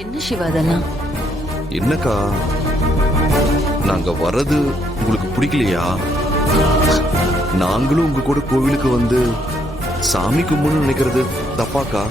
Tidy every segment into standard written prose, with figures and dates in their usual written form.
என்ன சிவா அதெல்லாம்? என்னக்கா, நாங்க வர்றது உங்களுக்கு பிடிக்கலையா? நாங்களும் உங்க கூட கோவிலுக்கு வந்து சாமி கும்பிடணும்னு நினைக்கிறது தப்பாக்கா?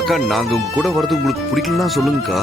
அக்கா, நாங்க உங்க கூட வர்றது உங்களுக்கு பிடிக்கலன்னா சொல்லுங்கக்கா.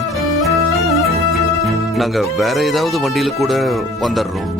நாங்க வேற ஏதாவது வண்டியில கூட வந்துடுறோம்.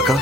அக்கா,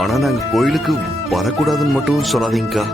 ஆனா நாங்க கோயிலுக்கு வரக்கூடாதுன்னு மட்டும் சொல்லாதீங்கக்கா.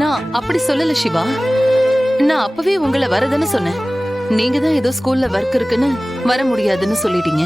நான் அப்படி சொல்லல சிவா. நான் அப்பவே உங்களை வரதுன்னு சொன்னேன். நீங்க தான் ஏதோ ஸ்கூல்ல ஒர்க் இருக்குன்னு வர முடியாதுன்னு சொல்லிட்டீங்க.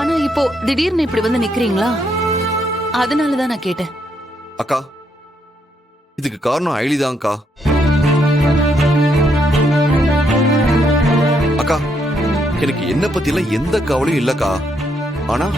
ஆனா இப்போ திடீர்னு இப்படி வந்து நிக்கிறீங்களா? அதனாலதான் நான் கேட்டேன். அக்கா, இதுக்கு காரணம் ஐலிதான்க்கா. அக்கா, எனக்கு என்ன பத்திலாம் எந்த கவலையும் இல்லக்கா. ஆனா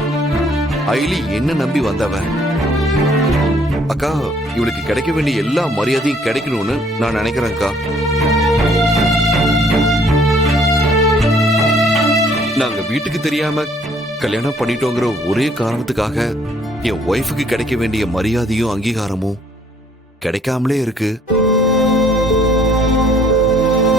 ஐலி என்ன நம்பி வந்தவ. அக்கா, இவளுக்கு கிடைக்க வேண்டிய எல்லா மரியாதையும் கிடைக்கணும்னு நான் நினைக்கிறேன்க்கா. நாங்க வீட்டுக்கு தெரியாம கல்யாணம் பண்ணிட்டோங்கிற ஒரே காரணத்துக்காக என் ஒய்ஃபுக்கு கிடைக்க வேண்டிய மரியாதையும் அங்கீகாரமும் கிடைக்காமலே இருக்கு.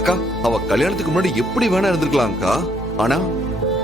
அக்கா, அவ கல்யாணத்துக்கு முன்னாடி எப்படி வேணா இருந்திருக்கலாம்க்கா. ஆனா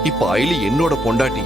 இப்ப ஐலி என்னோட பொண்டாட்டி.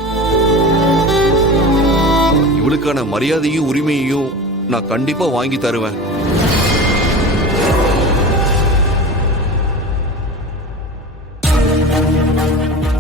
இவளுக்கான மரியாதையும் உரிமையையும் நான் கண்டிப்பா வாங்கி தருவேன்.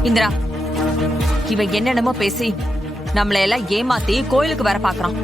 இந்திரா, இவன் என்னென்னமோ பேசி நம்மள எல்லாம் ஏமாத்தி கோயிலுக்கு வர பாக்குறான்.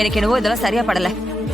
எனக்கு என்னவோ இதெல்லாம் சரியா படல.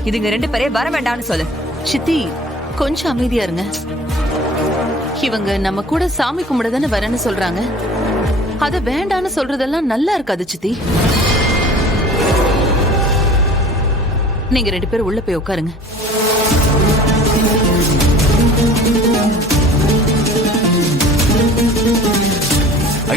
இதுங்க ரெண்டு பேரே வர வேண்டாம்னு சொல்லு. சித்தி, கொஞ்சம் அமைதியா இருங்க. இவங்க நம்ம கூட சாமி கும்பிட தானே வரேன்னு சொல்றாங்க. அத வேண்டான்னு சொல்றதெல்லாம் நல்லா இருக்காது சித்தி. நீங்க ரெண்டு பேரும் உள்ள போய் உட்காருங்க.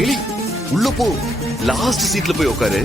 ஐலி, உள்ள போ. லாஸ்ட் சீட்ல போய் உட்காரு.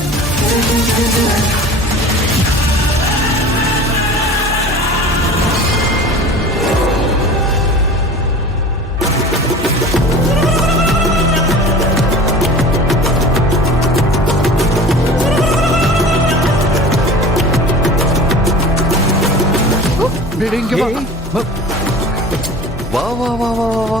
வா வா வா வா வா வா.